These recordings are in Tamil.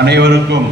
அனைவருக்கும்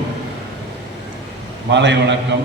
மாலை வணக்கம்.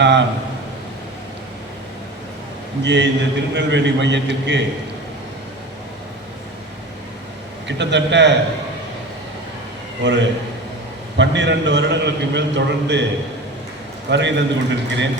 நான் இங்கே இந்த திருநெல்வேலி மையத்திற்கு கிட்டத்தட்ட ஒரு 12 வருடங்களுக்கு மேல் தொடர்ந்து வருகை தந்து கொண்டிருக்கிறேன்.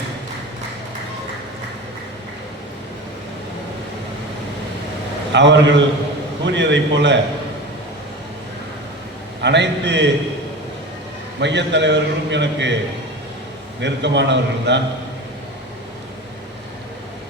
அவர்கள் கூறியதைப் போல அனைத்து மையத் தலைவர்களும் எனக்கு நெருக்கமானவர்கள்தான்.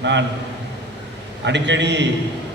நான் அடிக்கடி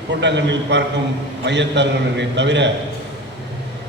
கூட்டங்களில் பார்க்கும் மையத்தாளர்களை தவிர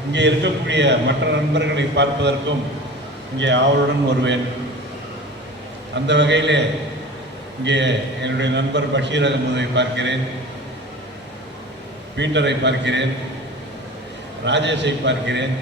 இங்கே இருக்கக்கூடிய மற்ற நண்பர்களை பார்ப்பதற்கும் இங்கே ஆவலுடன் வருவேன். அந்த வகையிலே இங்கே என்னுடைய நண்பர் பஷீர் அகமதை பார்க்கிறேன், பீட்டரை பார்க்கிறேன், ராஜேஷை பார்க்கிறேன்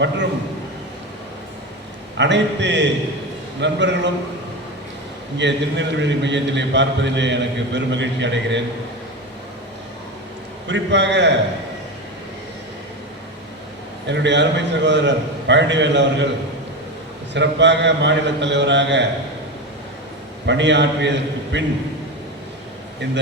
மற்றும் அனைத்து நண்பர்களும் இங்கே திருநெல்வேலி மையத்திலே பார்ப்பதிலே எனக்கு பெரும் மகிழ்ச்சி அடைகிறேன். குறிப்பாக என்னுடைய அருமை சகோதரர் பழனிவேல் அவர்கள் சிறப்பாக மாநில தலைவராக பணியாற்றியதற்கு பின் இந்த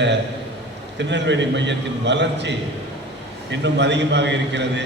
திருநெல்வேலி மையத்தின் வளர்ச்சி இன்னும் அதிகமாக இருக்கிறது.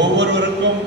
ஒவ்வொருவருக்கும்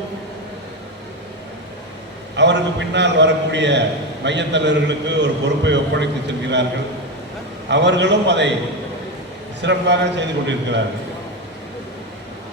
அவருக்கு பின்னால் வரக்கூடிய மையத் தலைவர்களுக்கு ஒரு பொறுப்பை ஒப்படைத்து செல்கிறார்கள். அவர்களும் அதை சிறப்பாக செய்து கொண்டிருக்கிறார்கள்.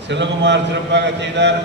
செல்வகுமார் சிறப்பாக செய்தார்,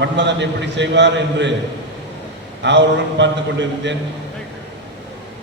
மன்மதன் எப்படி செய்வார் என்று அவருடன் பார்த்து கொண்டிருந்தேன்.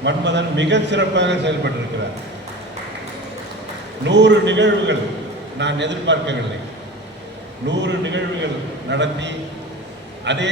மன்மதன் மிக சிறப்பாக செயல்பட்டிருக்கிறார். 100 நிகழ்வுகள் நான் எதிர்பார்க்கவில்லை. 100 நிகழ்வுகள் நடத்தி அதே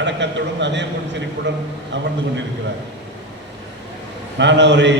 அடக்கத்துடன் அதே புன்சிரிப்புடன் அமர்ந்து கொண்டிருக்கிறார். நான் அவரை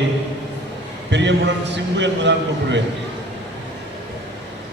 பிரியமுடன் சிம்பு என்பதுதான் கூப்பிடுவேன்.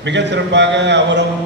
மிக சிறப்பாக அவரும்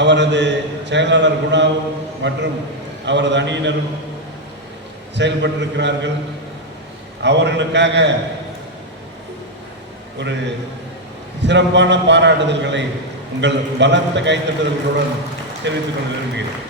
அவரது செயலாளர் குணாவும் மற்றும் அவரது அணியினரும் செயல்பட்டிருக்கிறார்கள். அவர்களுக்காக ஒரு சிறப்பான பாராட்டுதல்களை உங்கள் பலத்த கைத்தட்டுதல்களுடன் தெரிவித்துக் கொள்ள விரும்புகிறேன்.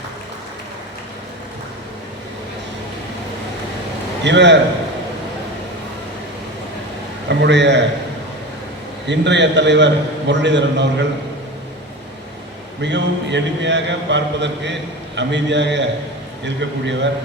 இவர் நம்முடைய இன்றைய தலைவர் முரளிதரன் அவர்கள் மிகவும் எளிமையாக பார்ப்பதற்கு அமைதியாக இருக்கக்கூடியவர்.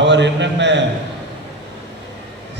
அவர் என்னென்ன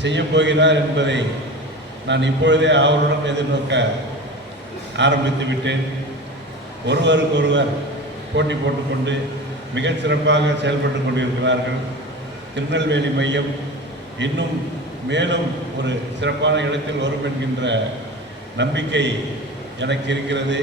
செய்ய போகிறார் என்பதை நான் இப்பொழுதே அவருடன் எதிர்நோக்க ஆரம்பித்து விட்டேன். ஒருவருக்கொருவர் போட்டி போட்டுக்கொண்டு மிக சிறப்பாக செயல்பட்டு கொண்டிருக்கிறார்கள். திருநெல்வேலி மையம் இன்னும் மேலும் ஒரு சிறப்பான இடத்தில் வரும் என்கின்ற நம்பிக்கை எனக்கு இருக்கிறது.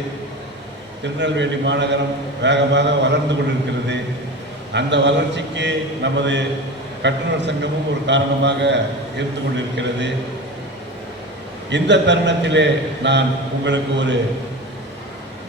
திருநெல்வேலி மாநகரம் வேகமாக வளர்ந்து கொண்டிருக்கிறது. அந்த வளர்ச்சிக்கு நமது கட்டுநர் சங்கமும் ஒரு காரணமாக இருந்து கொண்டிருக்கிறது. இந்த தருணத்திலே நான் உங்களுக்கு ஒரு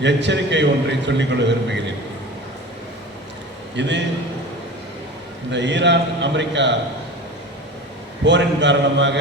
எச்சரிக்கை ஒன்றை சொல்லிக்கொள்ள விரும்புகிறேன். இது இந்த ஈரான் அமெரிக்கா போரின் காரணமாக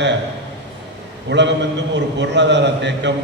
உலகமெங்கும் ஒரு பொருளாதார தேக்கம்,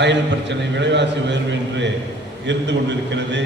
ஆயுள் பிரச்சனை, விலைவாசி உயர்வு என்று இருந்து கொண்டிருக்கிறது.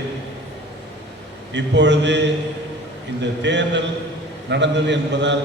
இப்பொழுது இந்த தேர்தல் நடந்தது என்பதால்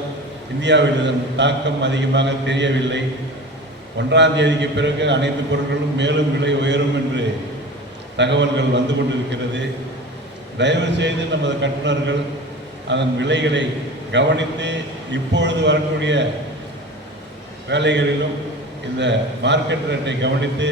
இந்தியாவில் இதன் தாக்கம் அதிகமாக தெரியவில்லை. 1ஆம் தேதிக்கு பிறகு அனைத்து பொருட்களும் மேலும் விலை உயரும் என்று தகவல்கள் வந்து கொண்டிருக்கிறது. தயவு செய்து நமது கட்டுநர்கள் அதன் விலைகளை கவனித்து இப்பொழுது வரக்கூடிய வேலைகளிலும் இந்த மார்க்கெட் ரேட்டை கவனித்து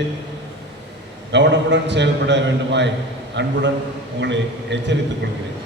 கவனமுடன் செயல்பட வேண்டுமாய் அன்புடன் உங்களை எச்சரித்துக் கொள்கிறேன்.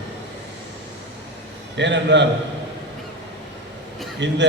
ஏனென்றால் இந்த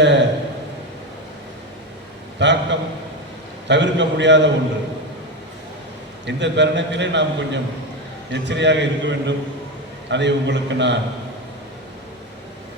தாக்கம் தவிர்க்க முடியாத ஒன்று. இந்த தருணத்திலே நாம் கொஞ்சம் எச்சரிக்கையாக இருக்க வேண்டும். அதை உங்களுக்கு நான்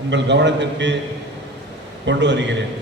உங்கள் கவனத்திற்கு கொண்டு வருகிறேன்.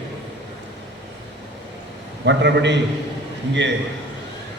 மற்றபடி இங்கே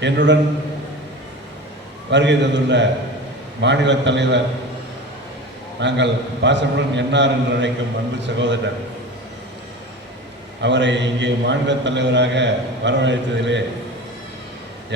என்னுடன் வருகை தந்துள்ள மாநில தலைவர், நாங்கள் பாசமுடன் என்ஆர் என்று அழைக்கும் அன்பு சகோதரர் அவரை இங்கே மாநில தலைவராக வரவழைத்ததிலே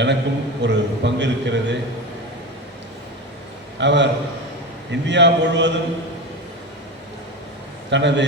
எனக்கும் ஒரு பங்கு இருக்கிறது. அவர் இந்தியா முழுவதும் தனது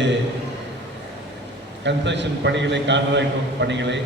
கன்ஸ்ட்ரக்ஷன் பணிகளை, கான்ட்ராக்ட் பணிகளை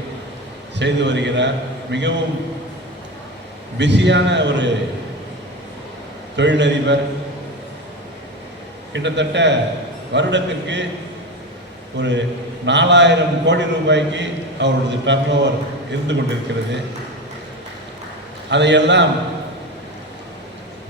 செய்து வருகிறார். மிகவும் பிஸியான ஒரு தொழிலதிபர். கிட்டத்தட்ட வருடத்திற்கு ஒரு 4000 கோடி ரூபாய்க்கு அவரது டர்ன் ஓவர் இருந்து கொண்டிருக்கிறது. அதையெல்லாம்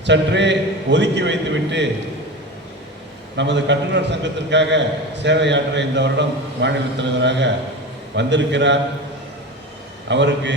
சற்றே ஒதுக்கி வைத்துவிட்டு நமது கட்டுநர் சங்கத்திற்காக சேவையாற்ற இந்த வருடம் மாநில தலைவராக வந்திருக்கிறார். அவருக்கு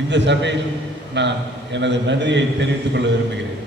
இந்த சபையில் நான் எனது நன்றியை தெரிவித்துக் கொள்ள விரும்புகிறேன்.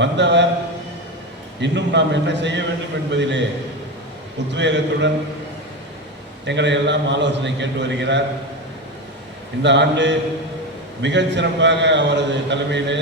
வந்தவர் இன்னும் நாம் என்ன செய்ய வேண்டும் என்பதிலே உத்வேகத்துடன் எங்களை எல்லாம் ஆலோசனை கேட்டு வருகிறார். இந்த ஆண்டு மிகச் சிறப்பாக அவரது தலைமையிலே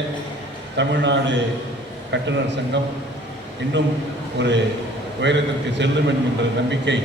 தமிழ்நாடு கட்டுநர் சங்கம் இன்னும் ஒரு உயரத்திற்கு செல்லும் என்கின்ற நம்பிக்கை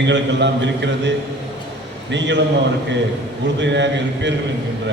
எங்களுக்கெல்லாம் இருக்கிறது. நீங்களும் அவருக்கு உறுதுணையாக இருப்பீர்கள் என்கின்ற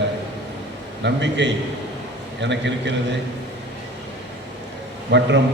நம்பிக்கை எனக்கு இருக்கிறது. மற்றும்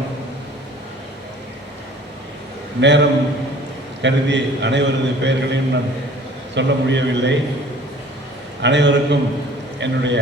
நேரம் கருதி அனைவரது பெயர்களையும் நான் சொல்ல முடியவில்லை. அனைவருக்கும் என்னுடைய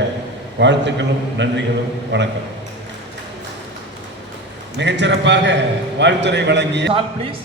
வாழ்த்துக்களும் நன்றிகளும். வணக்கம். மிகச்சிறப்பாக வாழ்த்துரை வழங்கிய please.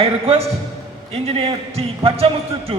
I request Engineer T. Pachamuthu to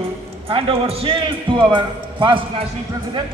hand over shield to our past national president,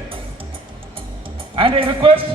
and I request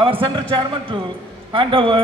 our Central Chairman to hand over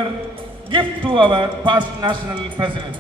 gift to our past national president.